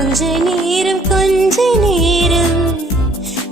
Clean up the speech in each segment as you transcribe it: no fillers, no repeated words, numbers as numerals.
கொஞ்ச நேரம்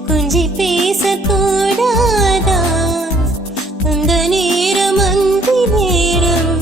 கொஞ்சி பேசக்கூடாதா? அந்த நேரம் அந்தி நேரம்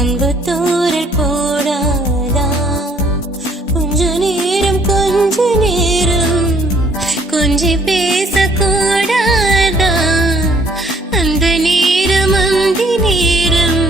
அன்பு தூரல் போடாதா? கொஞ்ச நேரம் கொஞ்சி பேசக்கூடாதா? அந்த நேரம் அந்தி நேரம்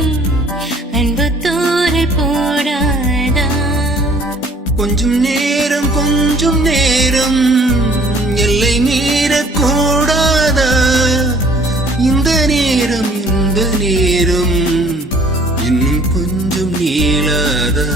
அன்பு தூரல் போடாதா? கொஞ்சம் நேரம் எல்லை மீறக்கூடாதா? இந்த நேரம் இன்னும் கொஞ்சம் நீளாதா?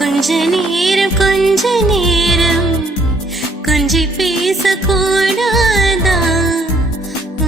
கொஞ்ச நேரம் கொஞ்சி பேசக்கூடாதா?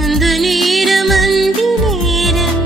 அந்த நேரம் அந்தி நேரம்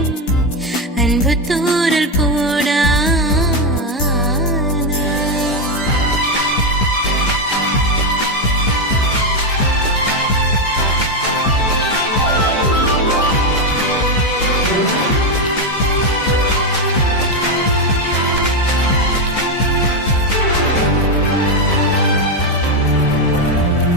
அன்பு தூரல் போடாதா?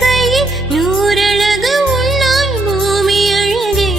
கையில் நூறழகு உன்னால் பூமி அழகே.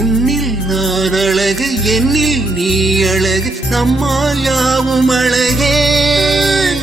உன்னில் நான் அழகு, என்னில் நீ அழகு, நம்மால் யாவும் அழகே.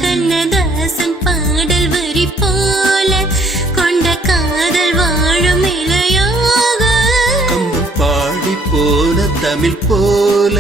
கண்ணதாசன் பாடல் வரி போல கொண்ட காதல் வாழும் இலையாக, கம்பம் பாடி போன தமிழ் போல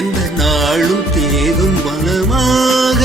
எந்த நாளும் தேகும் மனமாக.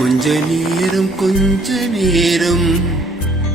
கொஞ்ச நேரம்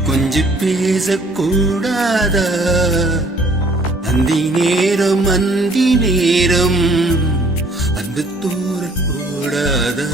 கொஞ்சி பேசக்கூடாதா? அந்தி நேரம் அன்பு தூரல் போடாதா?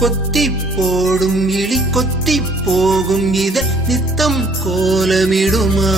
கொத்தி போடும் இழி கொத்தி போகும் இத நித்தம் கோலமிடுமா?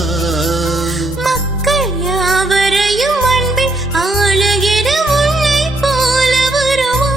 மக்கள் யாவரையும் அன்பில் ஆளுகிற உன்னை போல வருமா?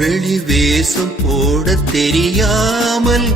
வெளி வேஷம் போட தெரியாமல்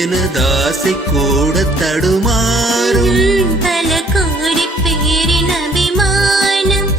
எனதாசை கூட தடுமாறும். பல கோடி பேரின் அபிமானம்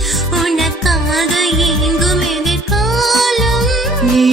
உனக்காக எங்கும் எதிர்காலம். நீ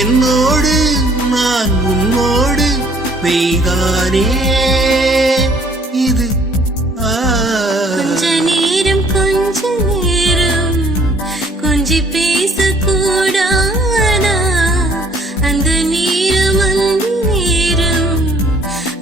என்னோடு நான் உன்னோடு மெய்தானே இது. கொஞ்ச நேரம் கொஞ்சி பேசக்கூடாதா? அந்த நேரம் அந்தி நேரம்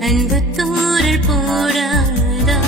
அன்பு தூரல் போடாதா?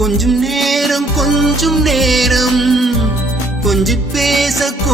கொஞ்சம் நேரம் கொஞ்சி பேசக்கூடாதா?